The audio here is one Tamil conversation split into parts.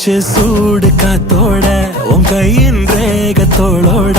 மூச்சு சூடு காத்தோட உன் கையின் ரேகத்தோளோட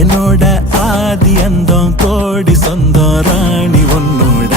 என்னோட ஆதி அந்தம் கோடி சொந்தம் ராணி உன்னோட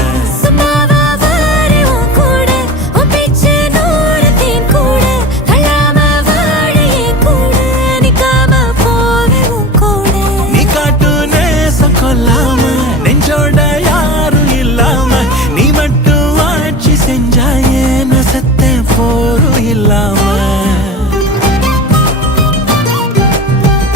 நெஞ்சோட யாரும் இல்லாம நீ மட்டும் ஆட்சி செஞ்சாயே நான் செத்தேன் போரும் இல்லாம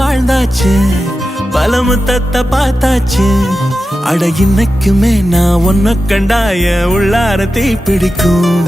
வாழ்ந்தாச்சு பல முத்தத்தை பார்த்தாச்சு அட இன்னைக்குமே நான் ஒன்ன கண்டாய உள்ளார தீ பிடிக்கும்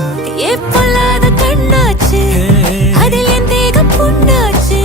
கண்ணாச்சு அதில் என் தேகம் புண்ணாச்சு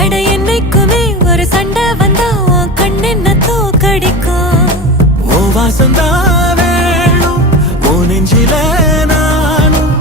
அட என்னைக்குமே ஒரு சண்டை வந்தா உன் கண்ணு என்ன தோக்கடிக்கும் ஓ வாசந்தா வேணும் ஓ நெஞ்சில நானும்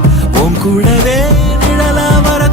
உன் கூடவே நிழலா வர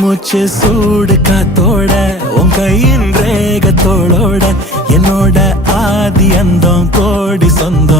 மூச்சு சூடு காத்தோட உன் கையின் ரேகத்தோளோட என்னோட ஆதி அந்தம் கோடி சொந்தம்